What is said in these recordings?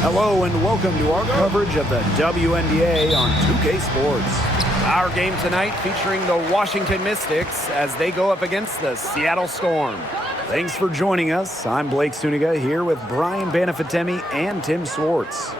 Hello and welcome to our coverage of the WNBA on 2K Sports. Our game tonight featuring the Washington Mystics as they go up against the Seattle Storm. Thanks for joining us. I'm Blake Suniga here with Brian Banafitemi and Tim Swartz.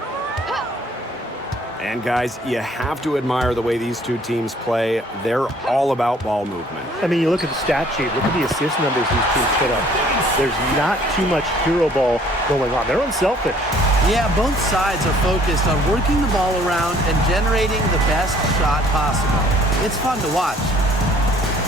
And guys, you have to admire the way these two teams play. They're all about ball movement. I mean, you look at the stat sheet, look at the assist numbers these teams put up. There's not too much hero ball going on. They're unselfish. Yeah, both sides are focused on working the ball around and generating the best shot possible. It's fun to watch.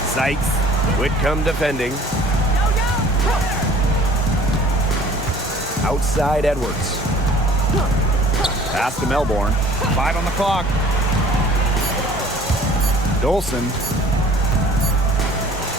Sykes, Whitcomb defending. Outside Edwards. Pass to Melbourne. 5 on the clock. Dolson.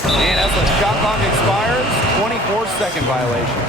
And as the shot clock expires, 24-second violation.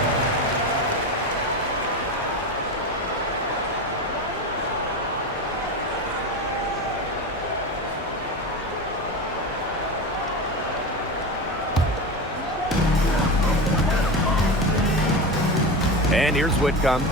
And here's Whitcomb.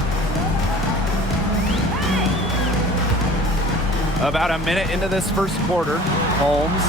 About a minute into this first quarter, Holmes.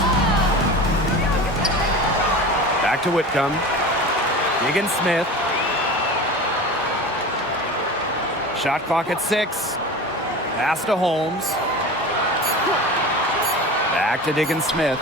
Back to Whitcomb. Diggins-Smith. Shot clock at 6. Pass to Holmes. Back to Diggins-Smith.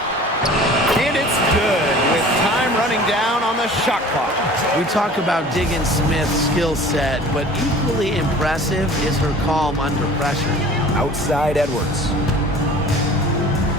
And it's good with time running down on the shot clock. We talk about Diggins-Smith's skill set, but equally impressive is her calm under pressure. Outside Edwards.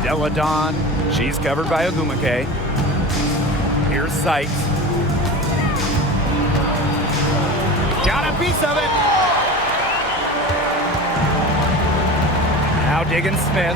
Deladon. She's covered by Ogumake. Here's Sykes. Got a piece of it. Now Diggins-Smith.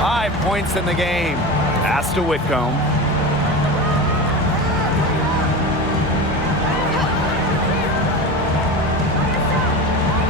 5 points in the game. Pass to Whitcomb.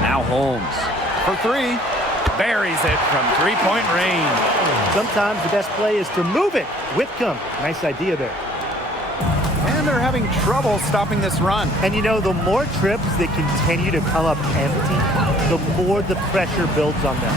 Now Holmes for 3. Buries it from three-point range. Sometimes the best play is to move it. Whitcomb, nice idea there. And they're having trouble stopping this run. And you know, the more trips they continue to come up empty, the more the pressure builds on them.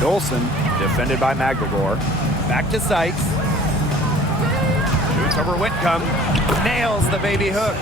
Dolson, defended by McGregor. Back to Sykes. Shoots over Whitcomb. Nails the baby hook.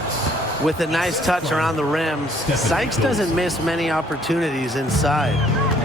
With a nice touch around the rim, Sykes doesn't miss many opportunities inside.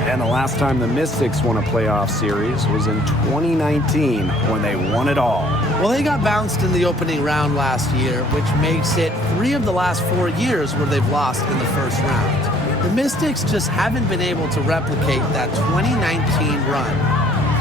And the last time the Mystics won a playoff series was in 2019 when they won it all. Well, they got bounced in the opening round last year, which makes it 3 of the last 4 years where they've lost in the first round. The Mystics just haven't been able to replicate that 2019 run.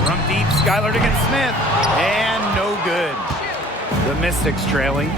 From deep, Skylar Diggins-Smith, and no good. The Mystics trailing.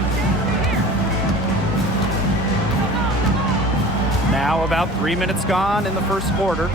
Now about 3 minutes gone in the first quarter.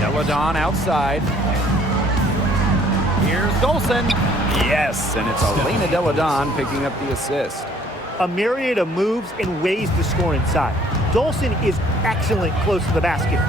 Deladon outside. Here's Dolson. Yes, and it's Elena Deladon picking up the assist. A myriad of moves and ways to score inside. Dolson is excellent close to the basket.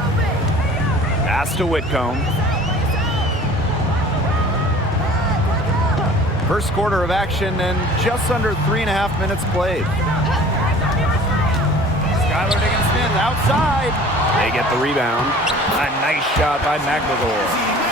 Pass to Whitcomb. First quarter of action and just under 3.5 minutes played. Skylar Diggins-Smith outside. They get the rebound. A nice shot by McGregor.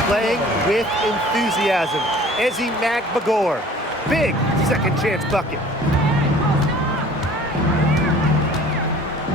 Playing with enthusiasm. Ezzy McGregor. Big second chance bucket.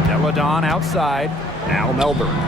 Deladon outside. Now Melbourne.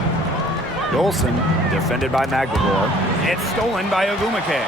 Dolson, defended by McGregor. It's stolen by Ogumake.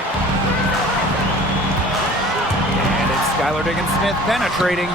And it's Skylar Diggins-Smith penetrating.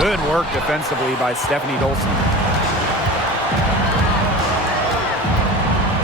Good work defensively by Stephanie Dolson.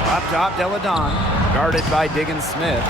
Up top, Deladon, guarded by Diggins-Smith.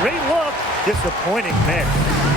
Great look. Disappointing miss.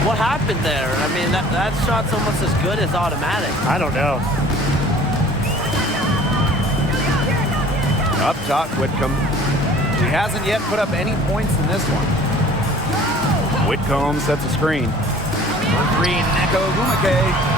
What happened there? I mean, that shot's almost as good as automatic. I don't know. Up top, Whitcomb. She hasn't yet put up any points in this one. Whitcomb sets a screen. For 3, Neko Ogumake.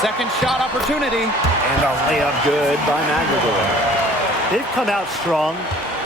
Second shot opportunity. And a layup good by McGregor. They've come out strong.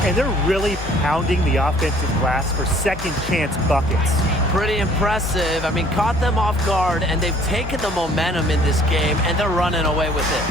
and they're really pounding the offensive glass for second chance buckets. Pretty impressive. I mean, caught them off guard, and they've taken the momentum in this game, and they're running away with it.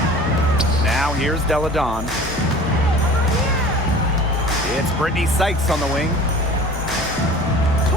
Now here's Deladon. It's Brittany Sykes on the wing.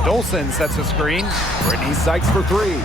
Dolson sets a screen. Brittany Sykes for three.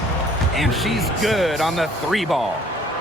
And she's good on the three ball.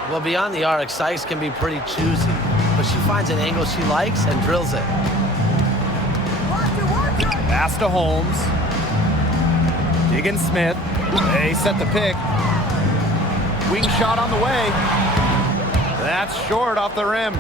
Well, beyond the arc, Sykes can be pretty choosy, but she finds an angle she likes and drills it. Pass to Holmes. Diggin Smith. They set the pick. Wing shot on the way. That's short off the rim.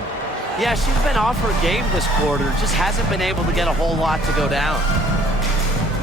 Yeah, she's been off her game this quarter. Just hasn't been able to get a whole lot to go down.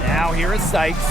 Now here is Sykes.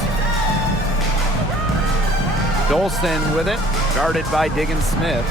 Dolson with it, guarded by Diggin Smith.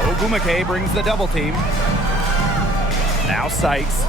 Ogumake brings the double team. Now Sykes.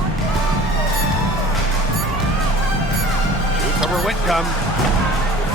Shoots over Whitcomb.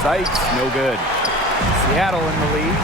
Sykes, no good. Seattle in the lead.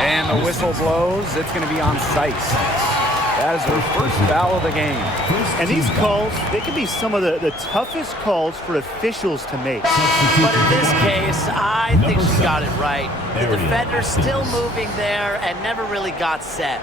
And the whistle blows. It's going to be on Sykes. That is her first foul of the game. And these calls, they can be some of the toughest calls for officials to make. But in this case, I think she got it right. The defender's still moving there and never really got set.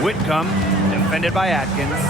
Whitcomb, defended by Atkins.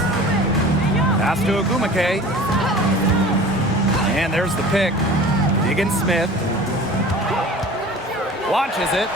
Pass to Ogumake. And there's the pick. Diggin Smith. Launches it.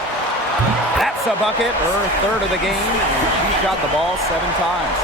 That's a bucket, her third of the game, and she shot the ball 7 times.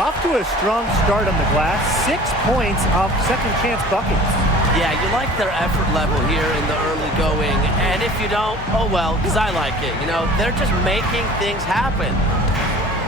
Off to a strong start on the glass, 6 points off second chance buckets. Yeah, you like their effort level here in the early going, and if you don't, oh well, because I like it. You know, they're just making things happen.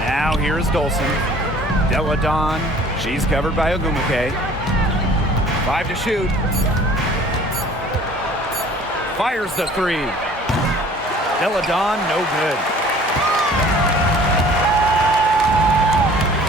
Now here's Dolson. Deladon, she's covered by Ogumake. 5 to shoot. Fires the three. Deladon, no good.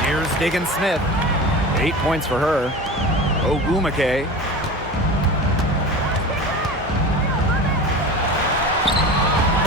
Here's Diggin Smith. 8 points for her. Ogumake.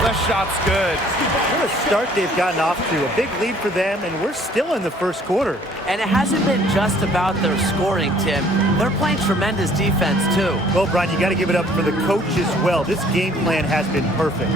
The shot's good. What a start they've gotten off to. A big lead for them, and we're still in the first quarter. And it hasn't been just about their scoring, Tim. They're playing tremendous defense, too. Well, Brian, you got to give it up for the coach as well. This game plan has been perfect.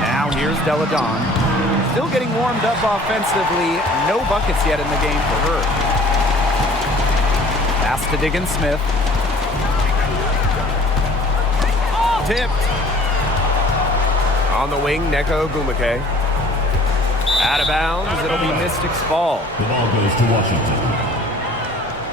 Now here's Deladon. Still getting warmed up offensively. No buckets yet in the game for her. Pass to Diggin Smith. Tipped. On the wing, Nneka Ogumake. Out of bounds, it'll be Mystics' ball. The ball goes to Washington.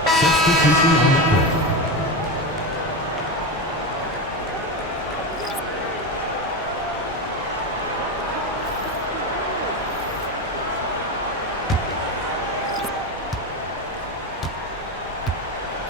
Substitution on the court.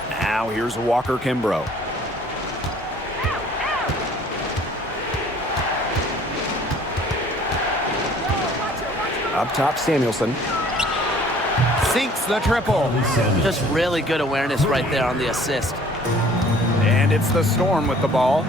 Now here's Walker Kimbrough. Up top, Samuelson. Sinks the triple. Just really good awareness right there on the assist. And it's the Storm with the ball.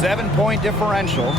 7-point differential.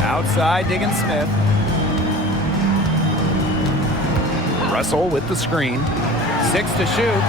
Outside, Diggin Smith. Russell with the screen. 6 to shoot.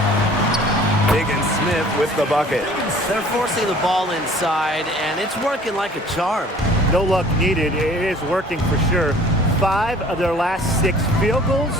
Diggin Smith with the bucket. They're forcing the ball inside, and it's working like a charm. No luck needed. It is working for sure. 5 of their last 6 field goals,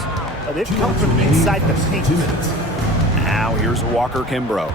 they've come from inside the paint. 2 minutes. Now here's Walker Kimbrough.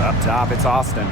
Up top, it's Austin.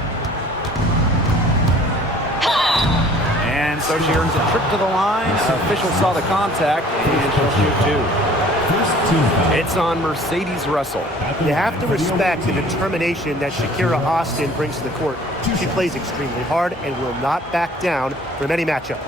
And so she earns a trip to the line. Official saw the contact, and she'll shoot 2. First team foul. It's on Mercedes Russell. You have to respect the determination that Shakira Austin brings to the court. She plays extremely hard and will not back down from any matchup.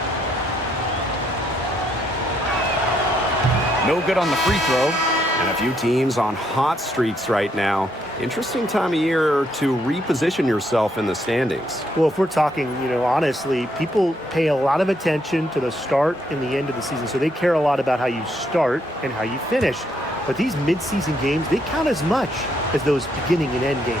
No good on the free throw. And a few teams on hot streaks right now. Interesting time of year to reposition yourself in the standings. Well, if we're talking, honestly, people pay a lot of attention to the start and the end of the season. So they care a lot about how you start and how you finish. But these mid-season games, they count as much as those beginning and end games.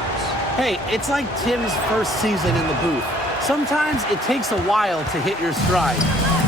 Hey, it's like Tim's first season in the booth. Sometimes it takes a while to hit your stride.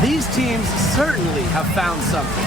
These teams certainly have found something.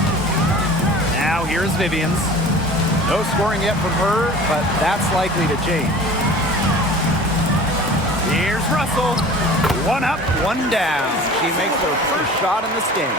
Now here's Vivian's. No scoring yet from her, but that's likely to change. Here's Russell. One up, one down. She makes her first shot in this game.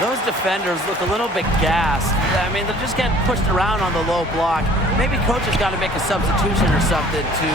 Those defenders look a little bit gassed. I mean, they're just getting pushed around on the low block. Maybe coach has got to make a substitution or something to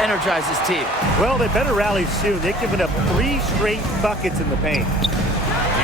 energize his team. Well, they better rally soon. They've given up 3 straight buckets in the paint.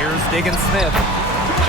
Here's Smith.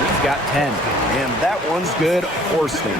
She's got 10, and that one's good. Horston.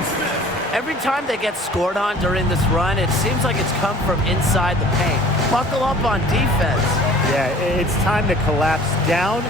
Every time they get scored on during this run, it seems like it's come from inside the paint. Buckle up on defense. Yeah, it's time to collapse down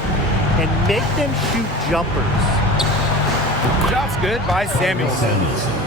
and make them shoot jumpers. Shot's good by Samuelson.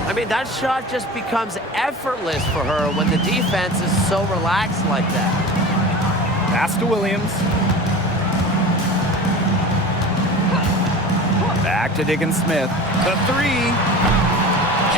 I mean, that shot just becomes effortless for her when the defense is so relaxed like that. Pass to Williams. Back to Smith. The 3.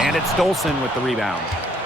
And it's Dolson with the rebound.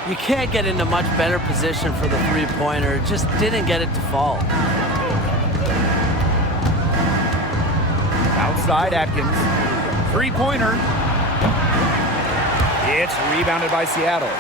You can't get into much better position for the three-pointer. Just didn't get it to fall. Outside Atkins. Three-pointer. It's rebounded by Seattle.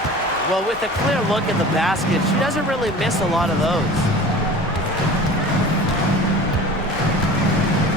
Well, with a clear look at the basket, she doesn't really miss a lot of those.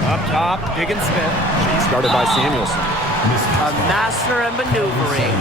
Up top, Smith. She's guarded by Samuelson. A master at maneuvering.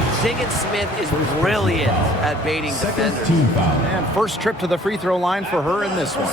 Smith is brilliant at baiting defenders. And first trip to the free throw line for her in this one.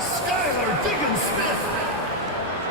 Skylar Smith.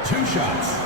2 shots.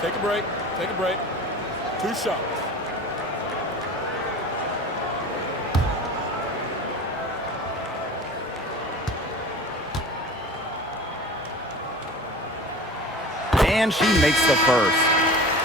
Take a break. Take a break. 2 shots. And she makes the first.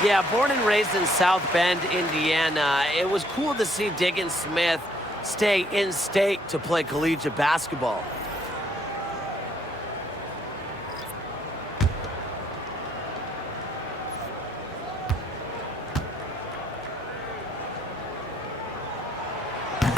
Yeah, born and raised in South Bend, Indiana, it was cool to see Smith stay in state to play collegiate basketball.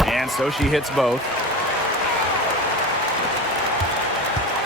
And so she hits both.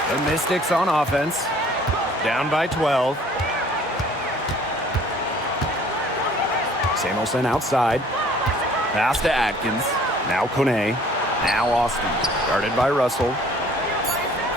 The Mystics on offense. Down by 12. Samuelson outside. Pass to Atkins. Now Kone. Now Austin. Guarded by Russell.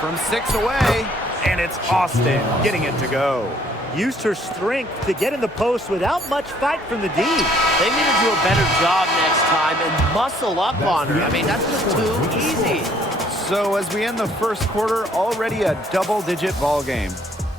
From 6 away. And it's Austin getting it to go. Used her strength to get in the post without much fight from the D. They need to do a better job next time and muscle up on her. I mean, that's just too easy. So as we end the first quarter, already a double-digit ball game.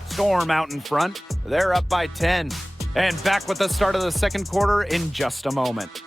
Storm out in front. They're up by 10. And back with the start of the second quarter in just a moment.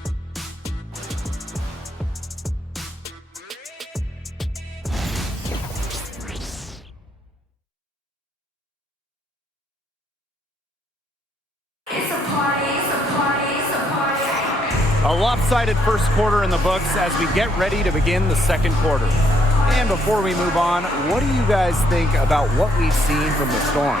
A lopsided first quarter in the books as we get ready to begin the second quarter. And before we move on, what do you guys think about what we've seen from the Storm?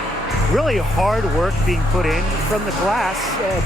Really hard work being put in from the glass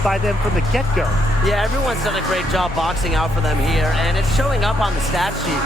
by them from the get-go. Yeah, everyone's done a great job boxing out for them here, and it's showing up on the stat sheet.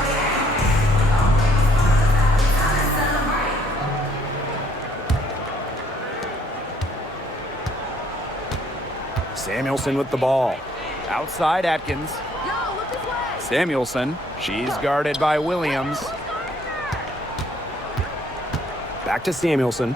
Samuelson with the ball. Outside Atkins. Samuelson. She's guarded by Williams. Back to Samuelson.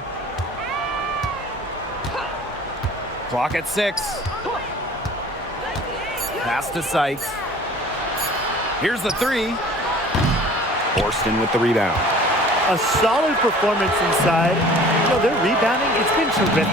Clock at 6. Pass to Sykes. Here's the 3. Horston with the rebound. A solid performance inside. Their rebounding, it's been terrific.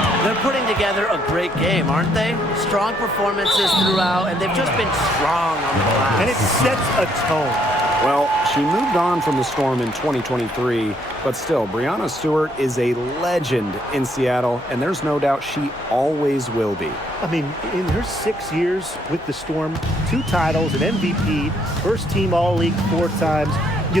They're putting together a great game, aren't they? Strong performances throughout, and they've just been strong on the glass. And it sets a tone. Well, she moved on from the Storm in 2023, but still, Breanna Stewart is a legend in Seattle, and there's no doubt she always will be. I mean, in her 6 years with the Storm, 2 titles, an MVP, first team All-League 4 times. You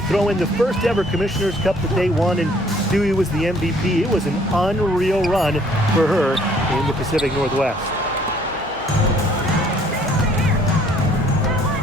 throw in the first ever Commissioner's Cup that they won, and Stewie was the MVP. It was an unreal run for her in the Pacific Northwest.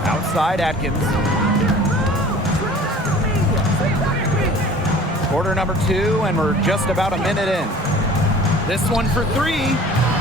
Outside Atkins. Quarter number 2, and we're just about a minute in. This one for 3.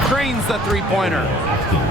Drains the three-pointer.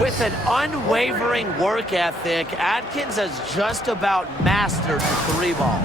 With an unwavering work ethic, Atkins has just about mastered the 3-ball.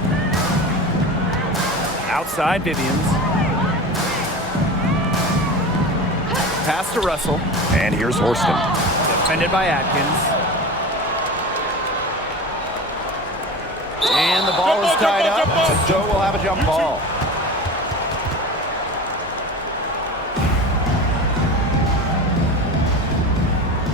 Outside Vivians. Pass to Russell. And here's Horston. Defended by Atkins. And the ball is tied up, so we'll have a jump ball.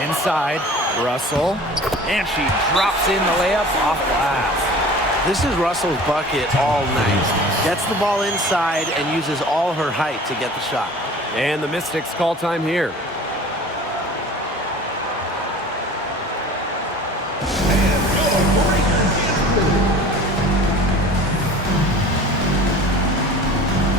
Inside, Russell, and she drops in the layup off glass. This is Russell's bucket all night. Gets the ball inside and uses all her height to get the shot. And the Mystics call time here.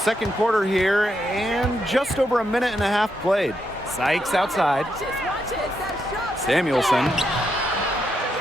Second quarter here, and just over a minute and a half played. Sykes outside. Samuelson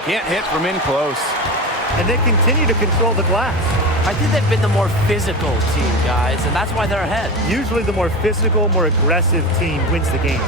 can't hit from in close. And they continue to control the glass. I think they've been the more physical team, guys, and that's why they're ahead. Usually the more physical, more aggressive team wins the game.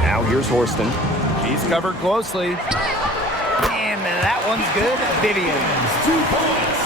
Now here's Horston. She's covered closely. And that one's good. Vivians. 2 points.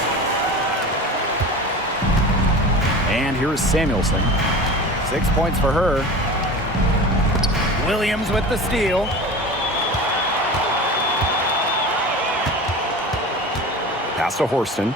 And here's Samuelson. 6 points for her. Williams with the steal. Pass to Horston.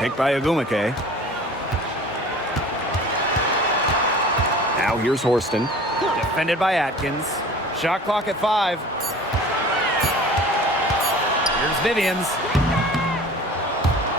Picked by Agumake. Now here's Horston. Defended by Atkins. Shot clock at 5. Here's Vivians.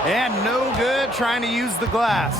And no good, trying to use the glass.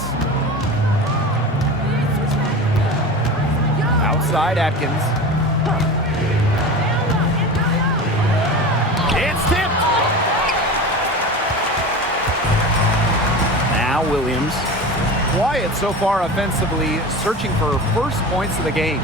Outside Atkins. It's tipped. Now Williams. Quiet so far offensively, searching for her first points of the game.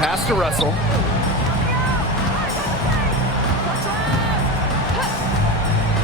Pass to Russell.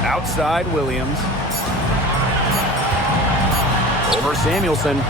Outside Williams. Over Samuelson.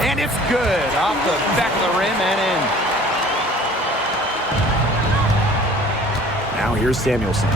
And it's good. Off the back of the rim and in. Now here's Samuelson.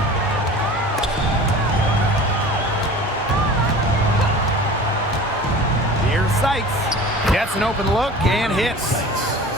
Here's Sykes. Gets an open look and hits.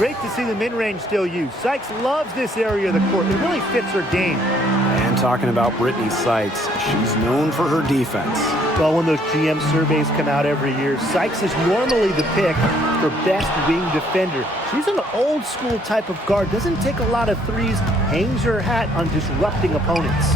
Great to see the mid-range still used. Sykes loves this area of the court. It really fits her game. And talking about Brittany Sykes, she's known for her defense. Well, when those GM surveys come out every year, Sykes is normally the pick for best wing defender. She's an old school type of guard, doesn't take a lot of threes, hangs her hat on disrupting opponents.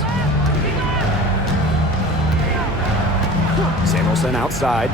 Samuelson outside.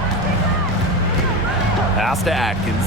Pass to Atkins.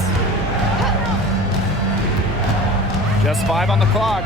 Just 5 on the clock.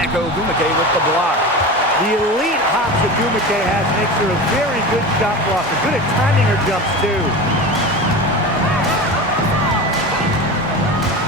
Neko Ogumake with the block. The elite hops that Ogumake has makes her a very good shot blocker. Good at timing her jumps, too.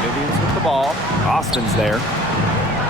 Vivians with the ball. Austin's there.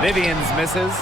Vivians misses.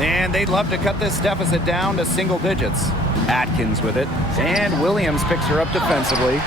And they'd love to cut this deficit down to single digits. Atkins with it. And Williams picks her up defensively.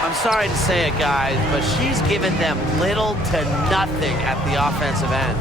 I'm sorry to say it, guys, but she's given them little to nothing at the offensive end.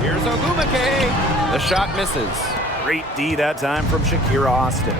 Here's Ogumake. The shot misses. Great D that time from Shakira Austin.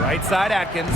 Right side Atkins.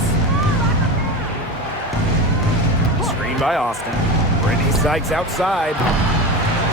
Screen by Austin. Brittany Sykes outside.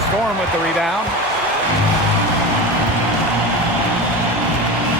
Storm with the rebound.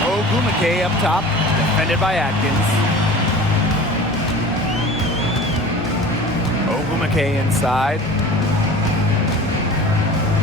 Ogumake up top. Defended by Atkins. Ogumake inside.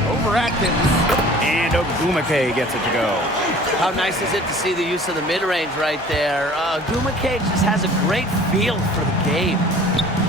Over Atkins. And Ogumake gets it to go. How nice is it to see the use of the mid-range right there? Ogumake just has a great feel for the game.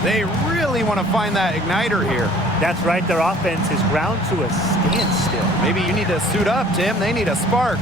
They really want to find that igniter here. That's right, their offense is ground to a standstill. Maybe you need to suit up, Tim. They need a spark.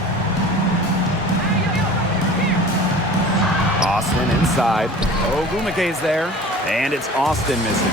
Austin inside. Ogumake's there. And it's Austin missing.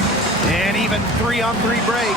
And even 3-on-3 break.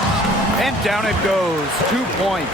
And down it goes. 2 points.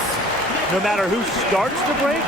No matter who starts the break,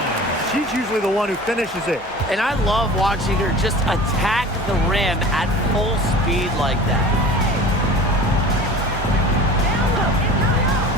she's usually the one who finishes it. And I love watching her just attack the rim at full speed like that.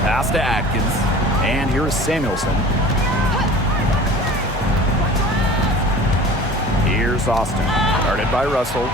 Pass to Atkins. And here's Samuelson. Here's Austin. Guarded by Russell.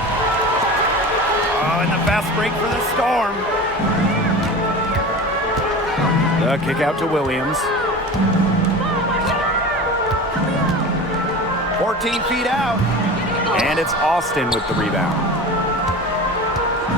Oh, and the fast break for the Storm. The kick out to Williams. 14 feet out. And it's Austin with the rebound.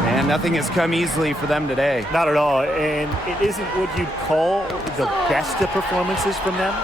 And nothing has come easily for them today. Not at all, and it isn't what you'd call the best of performances from them.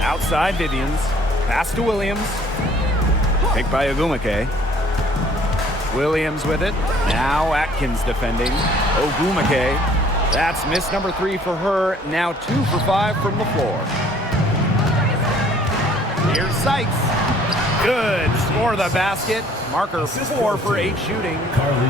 Outside Vivians. Pass to Williams. Picked by Ogumake. Williams with it. Now Atkins defending. Ogumake. That's miss number 3 for her. Now 2 for 5 from the floor. Here's Sykes. Good. Score the basket. Marker 4 for 8 shooting.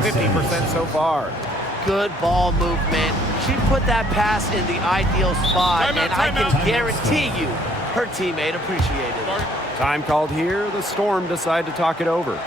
50% so far. Good ball movement. She put that pass in the ideal spot, and I can guarantee you her teammate appreciated it. Time called here. The Storm decide to talk it over.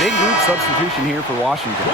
Big group substitution here for Washington.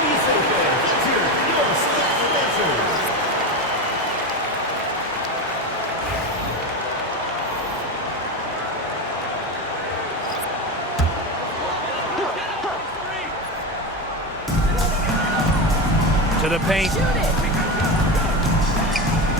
To the paint.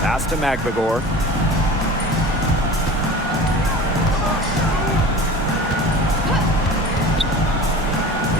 Pass to McBagor.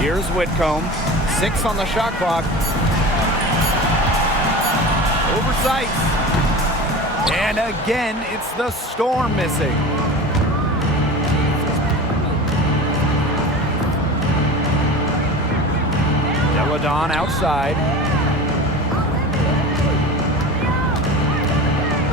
Here's Whitcomb. 6 on the shot clock. Oversight. And again, it's the Storm missing. Deladon outside.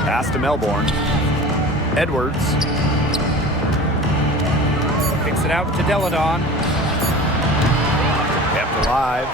Pass to Melbourne. Edwards. Kicks it out to Deladon. Kept alive.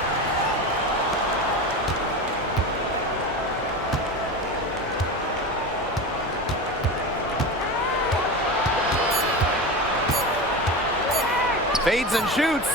Fades and shoots.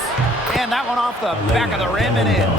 And that one off the back of the rim and in.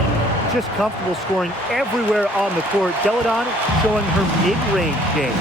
Just comfortable scoring everywhere on the court. Deladon showing her mid-range game.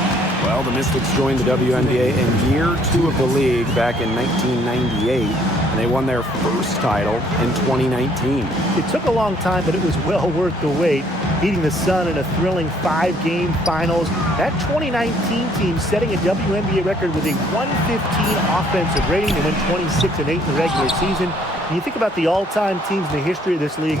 Well, the Mystics joined the WNBA in year 2 of the league back in 1998, and they won their first title in 2019. It took a long time, but it was well worth the wait, beating the Sun in a thrilling 5-game finals. That 2019 team setting a WNBA record with a 115 offensive rating. They went 26-8 in the regular season. When you think about the all-time teams in the history of this league,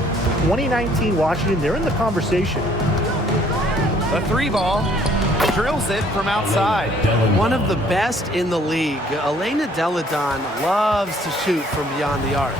2019 Washington, they're in the conversation. The 3-ball. Drills it from outside. One of the best in the league. Elena Deladon loves to shoot from beyond the arc.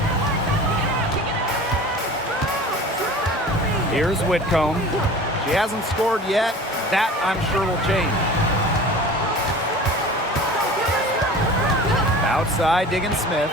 Here's Whitcomb. She hasn't scored yet. That, I'm sure, will change. Outside, digging Smith.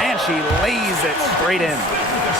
And she lays it straight in.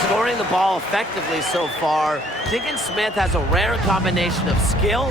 Scoring the ball effectively so far, Diggins Smith has a rare combination of skill,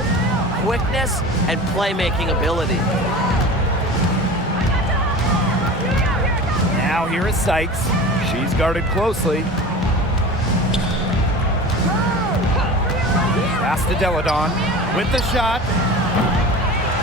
quickness, and playmaking ability. Now here is Sykes. She's guarded closely. Pass to Deladon with the shot.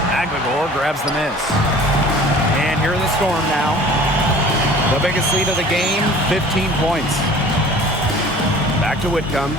McBagor grabs the miss. And here are the Storm now. The biggest lead of the game, 15 points. Back to Whitcomb.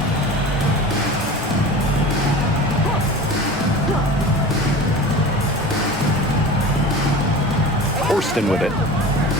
Horston with it.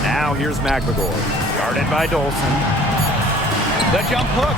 Now here's McBagor. Guarded by Dolson. The jump hook.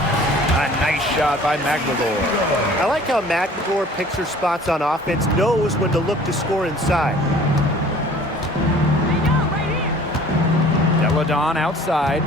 A nice shot by McBagor. I like how McBagor picks her spots on offense, knows when to look to score inside. Deladon outside.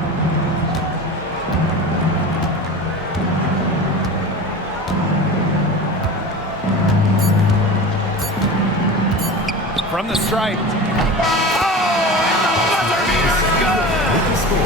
From the stripe.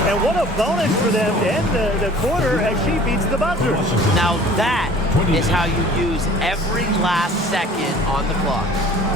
And what a bonus for them to end the quarter as she beats the buzzer. Now that is how you use every last second on the clock.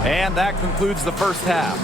And that concludes the first half.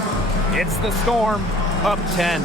It's the Storm up 10.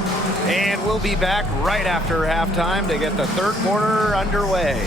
And we'll be back right after halftime to get the third quarter underway.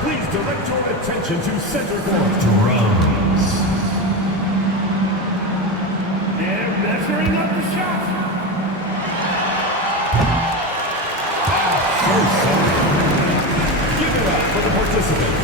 Please direct your attention to center court. Drums. They're measuring up the shot. So sorry. Give it up for the participant.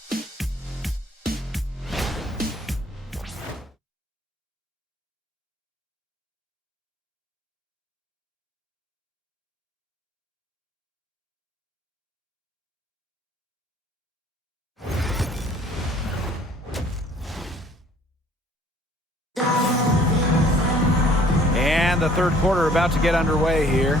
And the third quarter about to get underway here.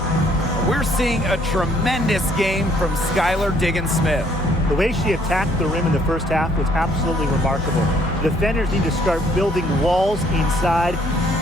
We're seeing a tremendous game from Skylar Diggins-Smith. The way she attacked the rim in the first half was absolutely remarkable. Defenders need to start building walls inside,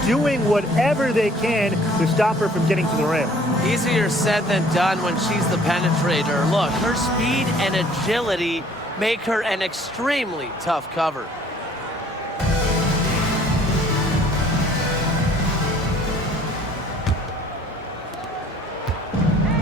doing whatever they can to stop her from getting to the rim. Easier said than done when she's the penetrator. Look, her speed and agility make her an extremely tough cover.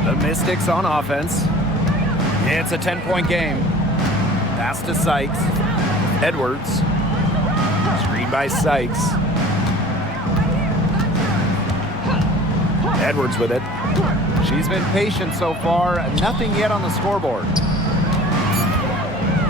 The Mystics on offense. It's a 10-point game. Pass to Sykes. Edwards. Screen by Sykes. Edwards with it. She's been patient so far. Nothing yet on the scoreboard.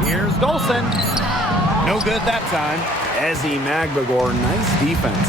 Here's Dolson. No good that time. Ezzy Magbagor, nice defense.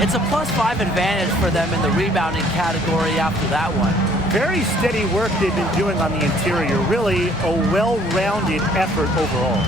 It's a +5 advantage for them in the rebounding category after that one. Very steady work they've been doing on the interior. Really a well-rounded effort overall.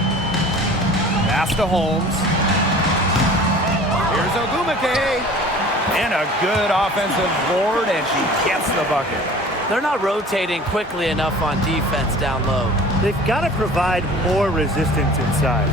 Pass to Holmes. Here's Ogumake. And a good offensive board, and she gets the bucket. They're not rotating quickly enough on defense down low. They've got to provide more resistance inside.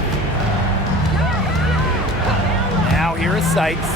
Now here is Sykes.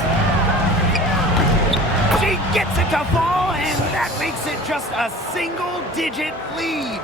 She gets it to fall, and that makes it just a single-digit lead.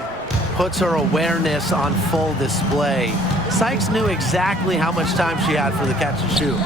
Puts her awareness on full display. Sykes knew exactly how much time she had for the catch and shoot.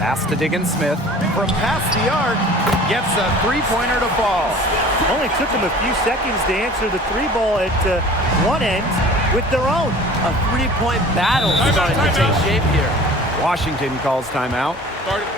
Pass to Diggins-Smith. From past the arc, gets a three-pointer to fall. Only took them a few seconds to answer the three ball at one end with their own. A three-point battle starting to take shape here. Washington calls timeout. Start it.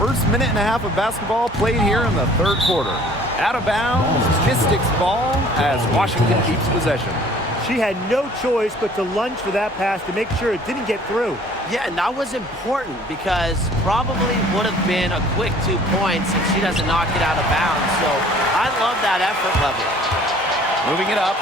First minute and a half of basketball played here in the third quarter. Out of bounds, Mystics ball as Washington keeps possession. She had no choice but to lunge for that pass to make sure it didn't get through. Yeah, and that was important because probably would have been a quick 2 points if she doesn't knock it out of bounds. So I love that effort level. Moving it up.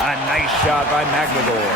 A nice shot by Magbagor.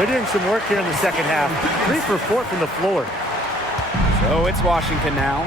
They're doing some work here in the second half. 3 for 4 from the floor. So it's Washington now.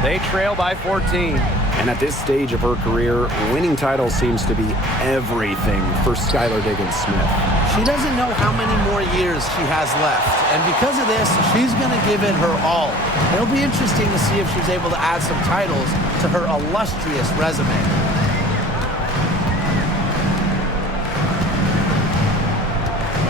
They trail by 14. And at this stage of her career, winning titles seems to be everything for Skylar Diggins-Smith. She doesn't know how many more years she has left. And because of this, she's going to give it her all. It'll be interesting to see if she's able to add some titles to her illustrious resume.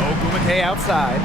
Ogumake outside.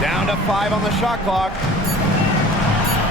Down to 5 on the shot clock.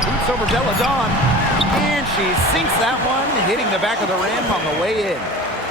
Boots over Della Dawn. And she sinks that one, hitting the back of the rim on the way in.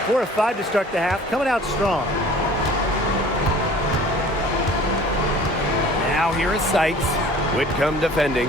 4 of 5 to start the half, coming out strong. Now here is Sykes. Whitcomb defending.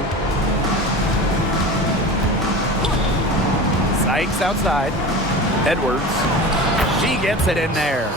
Sykes outside. Edwards. She gets it in there.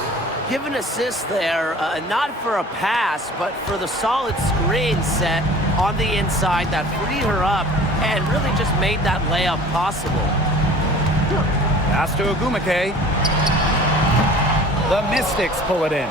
Give an assist there, not for a pass, but for the solid screen set on the inside that freed her up and really just made that layup possible. Pass to Ogumake. The Mystics pull it in.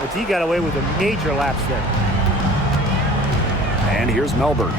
But he got away with a major lapse there. And here's Melbourne.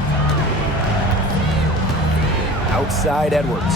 Outside Edwards.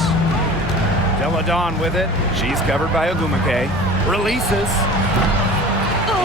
Deladon with it. She's covered by Ogumake. Releases.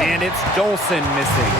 And it's Dolson missing.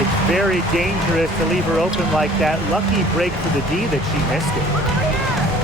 It's very dangerous to leave her open like that. Lucky break for the D that she missed it.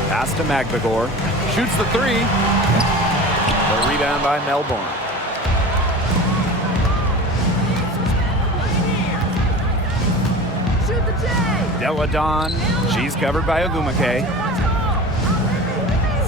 Pass to Magbagor. Shoots the three. The rebound by Melbourne. Shoot the J! Deladon. She's covered by Ogumake.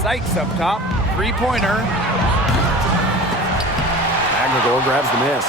Sykes up top. Three-pointer. Magbagor grabs the miss.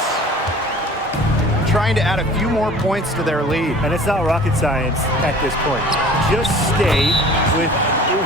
Trying to add a few more points to their lead. And it's not rocket science at this point. Just stay with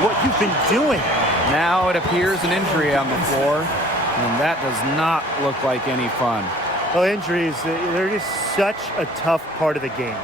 what you've been doing. Now it appears an injury on the floor, and that does not look like any fun. Well, injuries, they're just such a tough part of the game.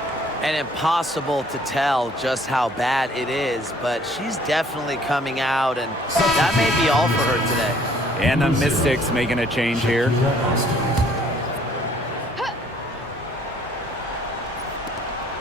And impossible to tell just how bad it is, but she's definitely coming out, and that may be all for her today. And the Mystics making a change here.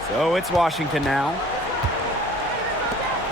So it's Washington now.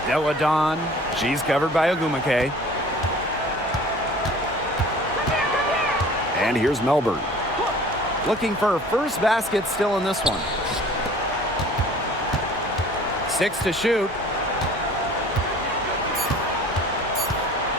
Deladon, she's covered by Ogumake. And here's Melbourne. Looking for her first basket still in this one. 6 to shoot.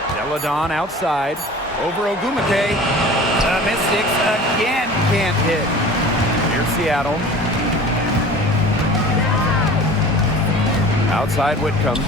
Deladon outside. Over Ogumake. The Mystics again can't hit. Here's Seattle. Outside Whitcomb.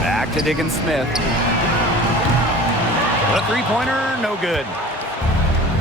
Back to Smith. The three-pointer, no good.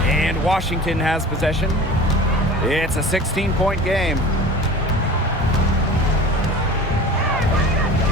And Washington has possession. It's a 16-point game.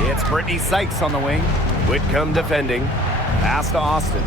It's Brittany Sykes on the wing. Whitcomb defending. Pass to Austin.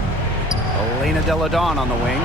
Elena Deladon on the wing.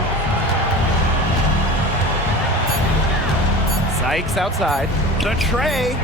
Sykes outside. The tray.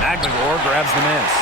Magbagor grabs the miss.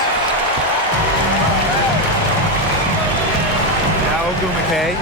Now Ogumake.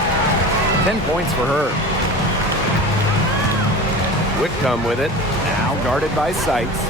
10 points for her. Whitcomb with it. Now guarded by Sykes.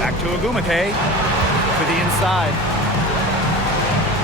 Back to Ogumake. To the inside.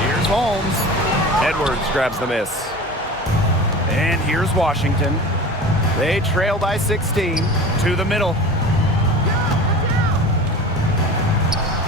Here's Holmes. Edwards grabs the miss. And here's Washington. They trail by 16 to the middle.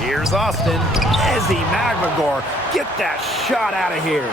Here's Austin. Ezzy Magbagor. Get that shot out of here.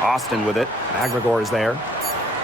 Austin with it. Magbagor is there.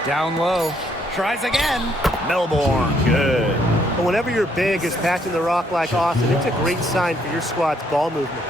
Down low. Tries again. Melbourne. Good. But whenever you're big is passing the rock like Austin, it's a great sign for your squad's ball movement.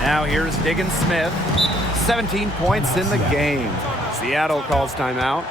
Now here's Smith. 17 points in the game. Seattle calls timeout.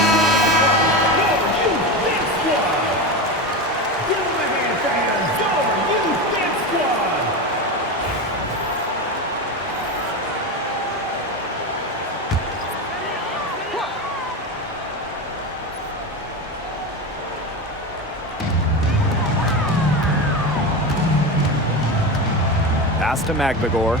Pass to Magbagor.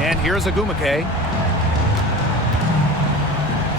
And here's Agumake.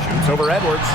Shoots over Edwards.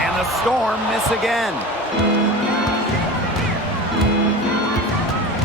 And the Storm miss again.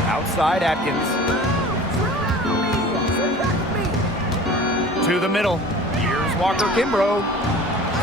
Outside Atkins. To the middle. Here's Walker Kimbrough.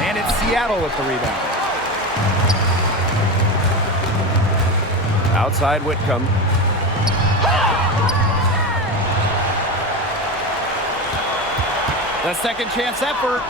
And it's Seattle with the rebound. Outside Whitcomb. The second chance effort.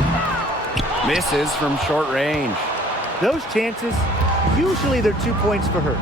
Misses from short range. Those chances, usually they're 2 points for her.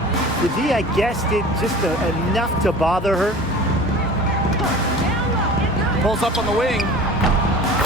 The D, I guess, did just enough to bother her. Pulls up on the wing.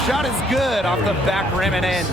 Shot is good off the back rim and in.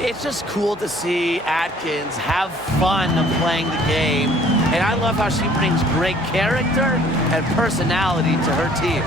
It's just cool to see Atkins have fun playing the game. And I love how she brings great character and personality to her team.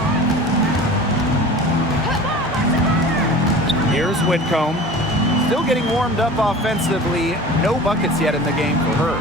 Here's Whitcomb. Still getting warmed up offensively. No buckets yet in the game for her.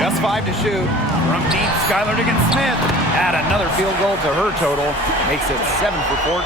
Just 5 to shoot. From deep, Skylar Diggins-Smith. Add another field goal to her total. Makes it 7 for 14,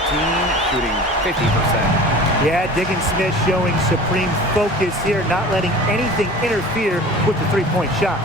shooting 50%. Yeah, Diggins-Smith showing supreme focus here, not letting anything interfere with the three-point shot.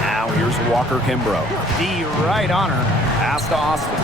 Now here's Walker Kimbrough. D right on her. Pass to Austin.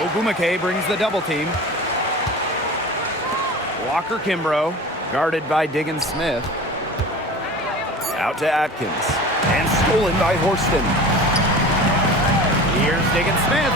Ogumake brings the double team. Walker Kimbrough, guarded by Diggins-Smith. Out to Atkins. And stolen by Horston. Here's Diggins-Smith.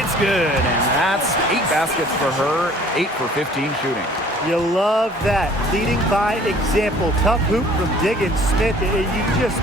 It's good, and that's 8 baskets for her, 8 for 15 shooting. You love that. Leading by example. Tough hoop from Diggins-Smith. You just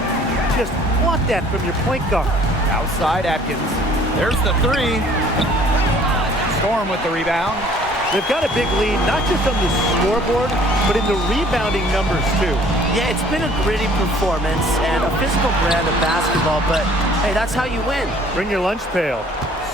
want that from your point guard. Outside Atkins. There's the 3. Storm with the rebound. They've got a big lead, not just on the scoreboard, but in the rebounding numbers, too. Yeah, it's been a gritty performance and a physical brand of basketball, but hey, that's how you win. Bring your lunch pail.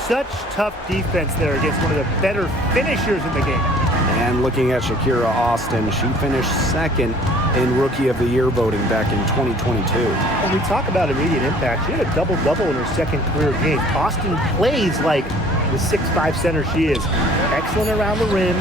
Such tough defense there against one of the better finishers in the game. And looking at Shakira Austin, she finished second in Rookie of the Year voting back in 2022. When we talk about immediate impact, she had a double-double in her second career game. Austin plays like the 6'5" center she is. Excellent around the rim,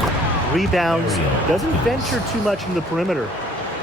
rebounds, doesn't venture too much in the perimeter.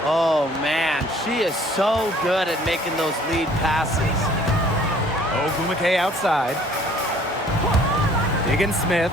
Oh, man, she is so good at making those lead passes. Ogumake outside. Diggins-Smith.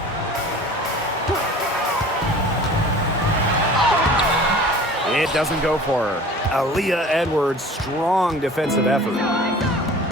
It doesn't go for her. Aaliyah Edwards, strong defensive effort.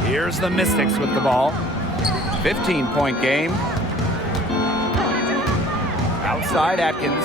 Here's the Mystics with the ball. 15-point game. Outside Atkins.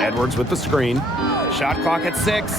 Edwards with the screen. Shot clock at 6.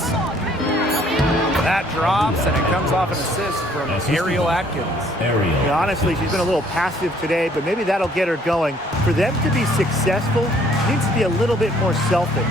That drops, and it comes off an assist from Ariel Atkins. Yeah, honestly, she's been a little passive today, but maybe that'll get her going. For them to be successful, she needs to be a little bit more selfish.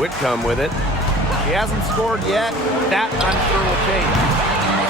Whitcomb with it. She hasn't scored yet. That, I'm sure, will change.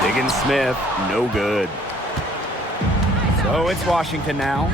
Diggins-Smith, no good. So it's Washington now,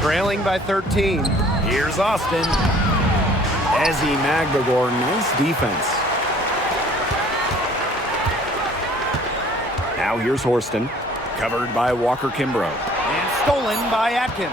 trailing by 13. Here's Austin. Ezzy Magbagor, nice defense. Now here's Horston, covered by Walker Kimbrough. And stolen by Atkins.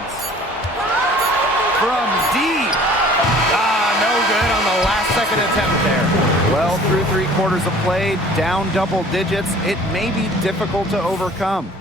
From deep. No good on the last second attempt there. Well, through 3 quarters of play, down double digits, it may be difficult to overcome.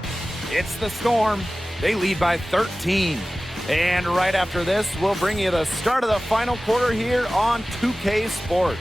It's the Storm. They lead by 13. And right after this, we'll bring you the start of the final quarter here on 2K Sports.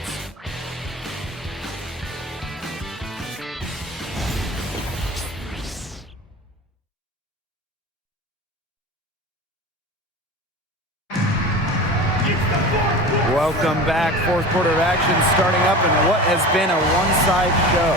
Welcome back. 4th quarter of action starting up in what has been a one-side show.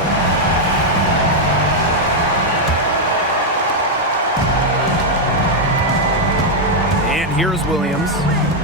And here's Williams.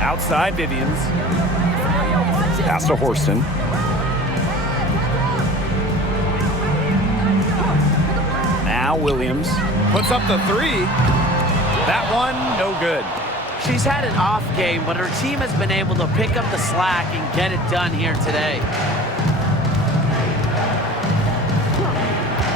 Outside Vivians. Pass to Horston. Now Williams puts up the three. That one, no good. She's had an off game, but her team has been able to pick up the slack and get it done here today.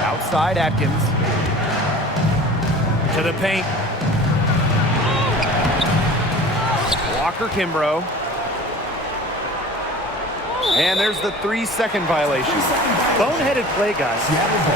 Outside Atkins. To the paint. Walker Kimbrough. And there's the 3-second violation. Boneheaded play, guys.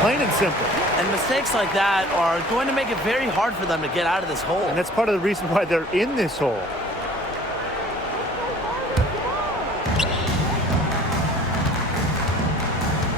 Plain and simple. And mistakes like that are going to make it very hard for them to get out of this hole. And that's part of the reason why they're in this hole.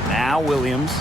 Now Williams.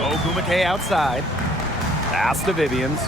Ogumake outside. Pass to Vivians.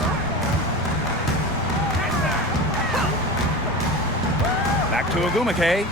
Back to Ogumake.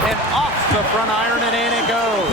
And off the front iron and in it goes.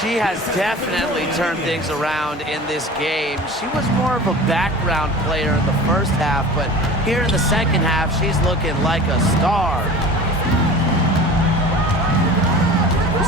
She has definitely turned things around in this game. She was more of a background player in the first half, but here in the second half, she's looking like a star.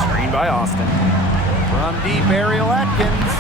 Screen by Austin. From deep, Ariel Atkins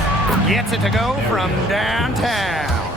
gets it to go from downtown.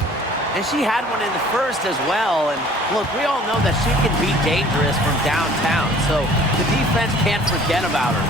And she had one in the first as well. And look, we all know that she can be dangerous from downtown, so the defense can't forget about her.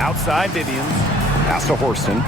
Outside Vivians. Pass to Horston.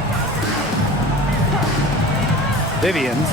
Vivians.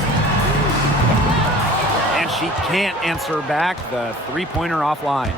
And she can't answer back the three-pointer offline.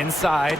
Inside.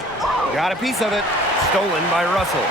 Got a piece of it. Stolen by Russell.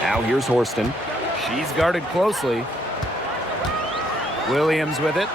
Now here's Horston. She's guarded closely. Williams with it.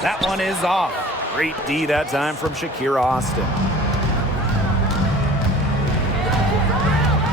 That one is off. Great D that time from Shakira Austin.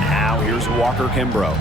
Now here's Walker Kimbrough.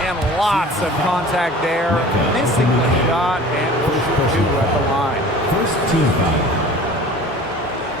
And lots of contact there. Missing the shot and pushing two at the line. First team foul.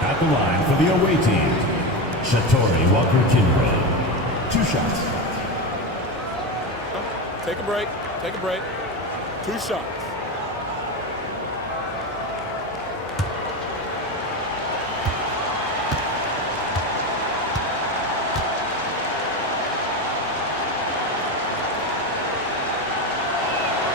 At the line for the away team, Shatori Walker Kimbrough. 2 shots. Take a break. Take a break. 2 shots.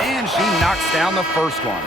And she knocks down the first one.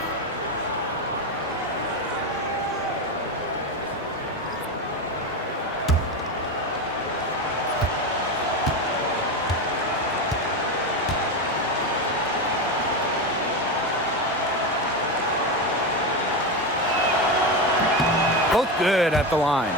Both good at the line.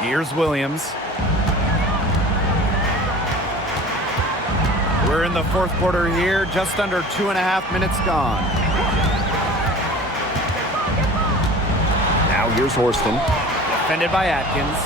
Here's Williams. We're in the fourth quarter here, just under 2.5 minutes gone. Now here's Horston, defended by Atkins.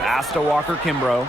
Pass to Walker Kimbrough.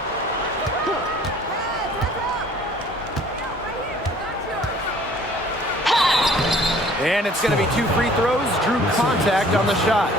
And it's going to be 2 free throws. Drew contact on the shot.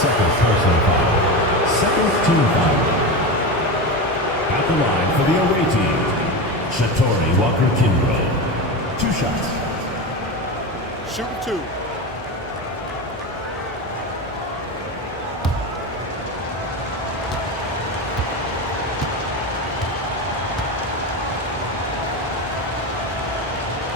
Second personal foul. Second team foul. At the line for the away team, Shatori Walker Kimbrough. 2 shots. Shooting 2.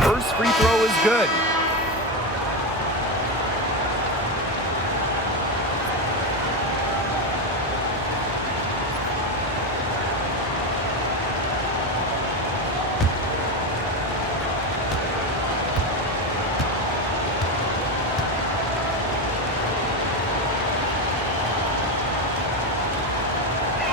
First free throw is good.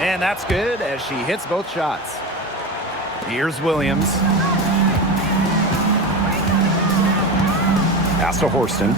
And that's good as she hits both shots. Here's Williams. Pass to Horston.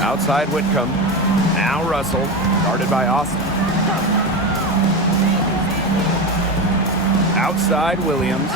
Outside Whitcomb. Now Russell, guarded by Austin. Outside Williams.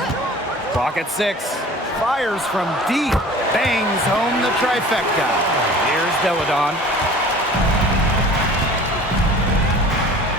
Clock at 6. Fires from deep. Bangs home the trifecta. Here's Deladon.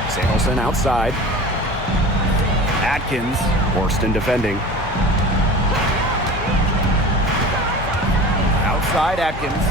Samuelson outside. Atkins, Horston defending. Outside Atkins.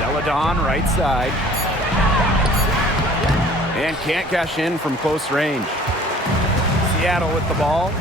Deladon right side. And can't cash in from close range. Seattle with the ball.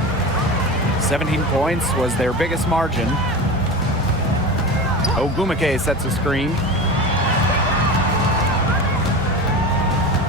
17 points was their biggest margin. Ogumake sets a screen.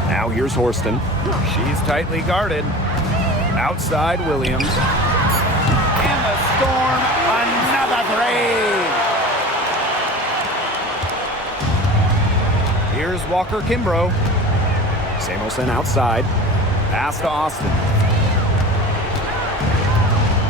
Now here's Horston. She's tightly guarded. Outside Williams. And the Storm, another three. Here's Walker Kimbrough. Samuelson outside. Pass to Austin.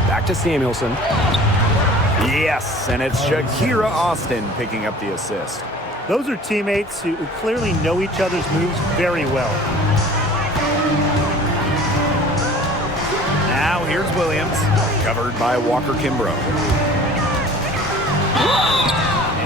Back to Samuelson. Yes, and it's Shakira Austin picking up the assist. Those are teammates who clearly know each other's moves very well. Now here's Williams, covered by Walker Kimbrough.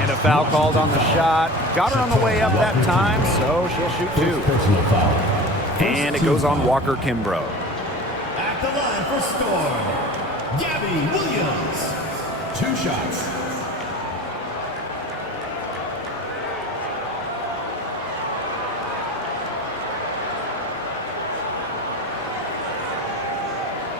And a foul called on the shot. Got her on the way up that time, so she'll shoot two. And it goes on Walker Kimbrough. At the line for Storm, Gabby Williams. 2 shots.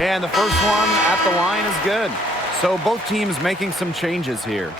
And the first one at the line is good. So both teams making some changes here.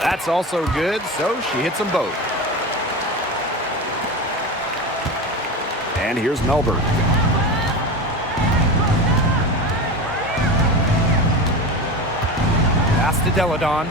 That's also good, so she hits them both. And here's Melbourne. Pass to Deladon.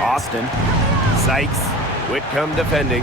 Austin. Sykes. Whitcomb defending.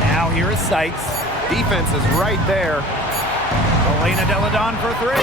Now here is Sykes. Defense is right there. Elena Deladon for three.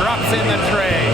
Drops in the tray.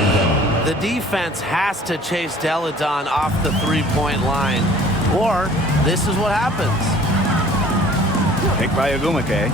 The defense has to chase Deladon off the three-point line, or this is what happens. Picked by Ogumake.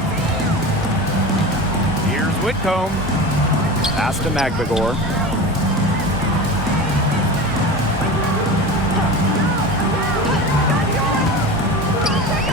Here's Whitcomb. Pass to Magvigor.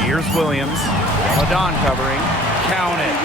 Here's Williams. Deladon covering. Count it.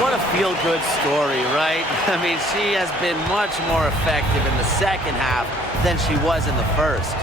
What a feel-good story, right? I mean, she has been much more effective in the second half than she was in the first.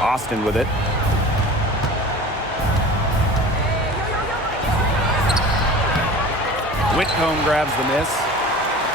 Austin with it. Whitcomb grabs the miss.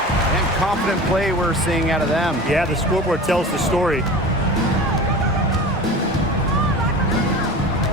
And confident play we're seeing out of them. Yeah, the scoreboard tells the story.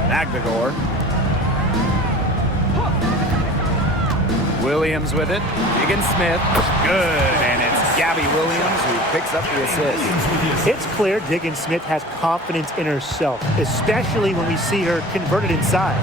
Magvigor. Williams with it. Diggins-Smith. Good. And it's Gabby Williams who picks up the assist. It's clear Diggins-Smith has confidence in herself, especially when we see her converted inside.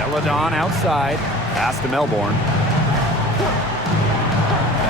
Deladon outside. Pass to Melbourne.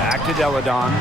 Back to Deladon.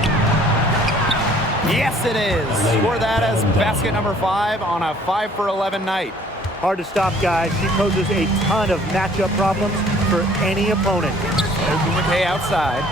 Yes, it is. Score that as basket number 5 on a 5 for 11 night. Hard to stop, guys. She poses a ton of matchup problems for any opponent. Ogumake outside.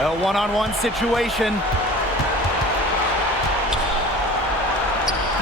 A one-on-one situation.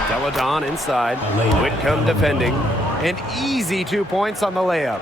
Deladon inside. Whitcomb defending. An easy 2 points on the layup.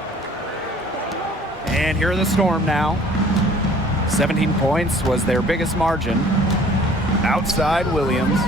And here are the Storm now. 17 points was their biggest margin. Outside Williams.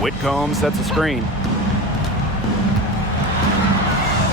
Whitcomb sets a screen.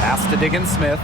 Pass to Diggins-Smith.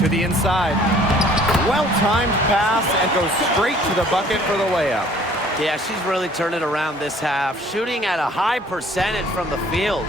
To the inside. Well-timed pass and goes straight to the bucket for the layup. Yeah, she's really turned it around this half, shooting at a high percentage from the field.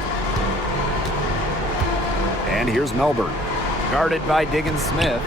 And here's Melbourne. guarded by Diggins-Smith.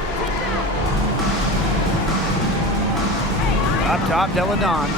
Up top, Deladon.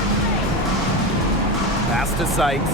Pass to Sykes.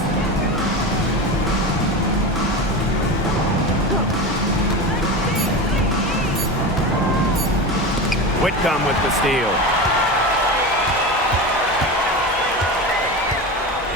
Whitcomb with the steal.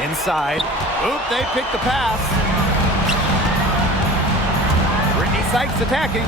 Inside. Oop, they picked the pass. Brittany Sykes attacking.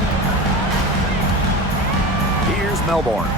Here's Melbourne.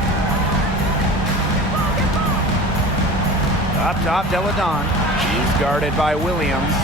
Up top, Deladon. She's guarded by Williams.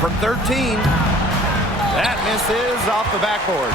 From 13. That misses off the backboard.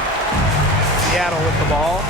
Seattle with the ball.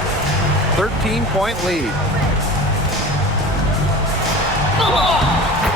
13-point lead.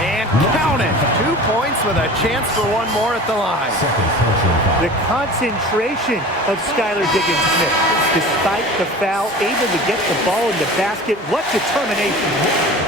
And count it. 2 points with a chance for one more at the line. The concentration of Skylar Diggins-Smith. Despite the foul, able to get the ball in the basket. What determination.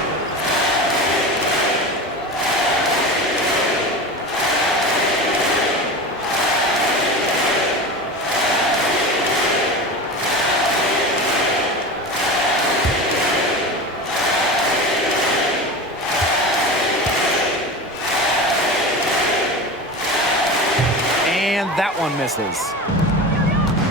That one misses.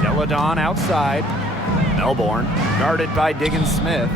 Deladon outside. Melbourne guarded by Diggins-Smith.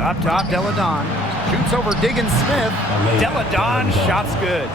Up top, Deladon shoots over Diggins-Smith. Deladon, shot's good.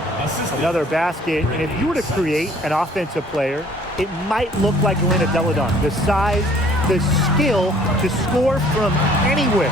Another basket, and if you were to create an offensive player, it might look like Elena Deladon. The size, the skill to score from anywhere.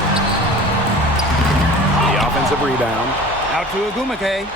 The offensive rebound. Out to Agumake.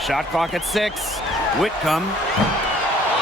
Shot clock at 6. Whitcomb.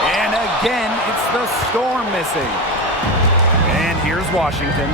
And again, it's the Storm missing. And here's Washington.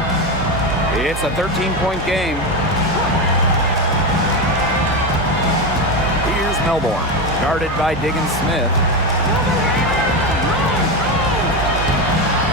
It's a 13-point game. Here's Melbourne, guarded by Diggins-Smith.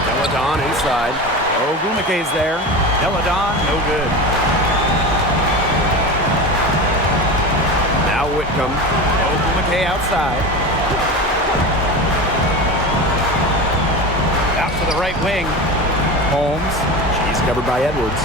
Deladon inside. Ogumake's there. Deladon, no good. Now Whitcomb. Ogumake outside. Out to the right wing. Holmes. She's covered by Edwards.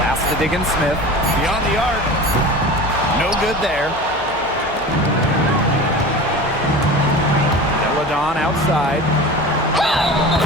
Pass to Diggins-Smith. Beyond the arc. No good there. Deladon outside.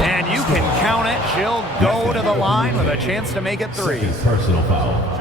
And you can count it. She'll go to the line with a chance to make it 3. Second personal foul.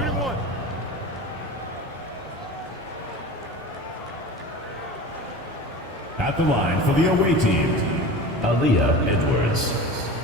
At the line for the away team, Aaliyah Edwards.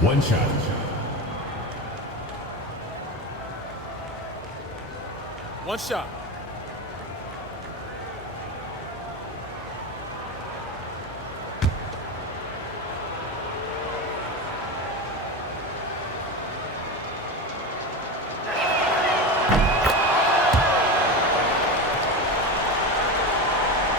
1 shot. One shot.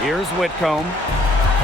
Here's Whitcomb,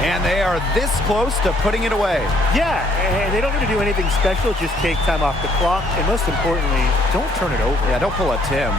and they are this close to putting it away. Yeah, and they don't need to do anything special, just take time off the clock, and most importantly, don't turn it over. Yeah, don't pull a Tim.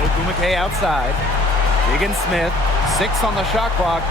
Ogumake outside. Diggins-Smith, 6 on the shot clock.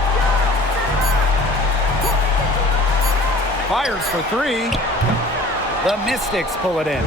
Fires for 3. The Mystics pull it in.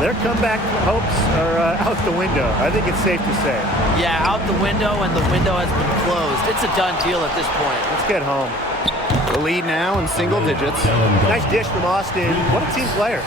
Their comeback hopes are out the window. I think it's safe to say. Yeah, out the window, and the window has been closed. It's a done deal at this point. Let's get home. The lead now in single digits. Nice dish from Austin. What a team player.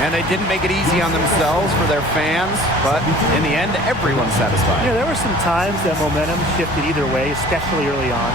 And they didn't make it easy on themselves for their fans, but in the end, everyone's satisfied. Yeah, there were some times that momentum shifted either way, especially early on.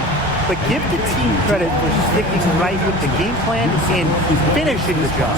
But give the team credit for sticking right with the game plan and finishing the job.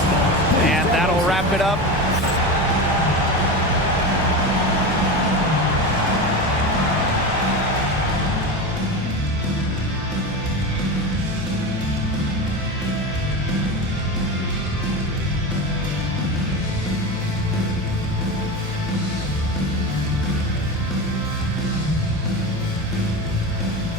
And that'll wrap it up.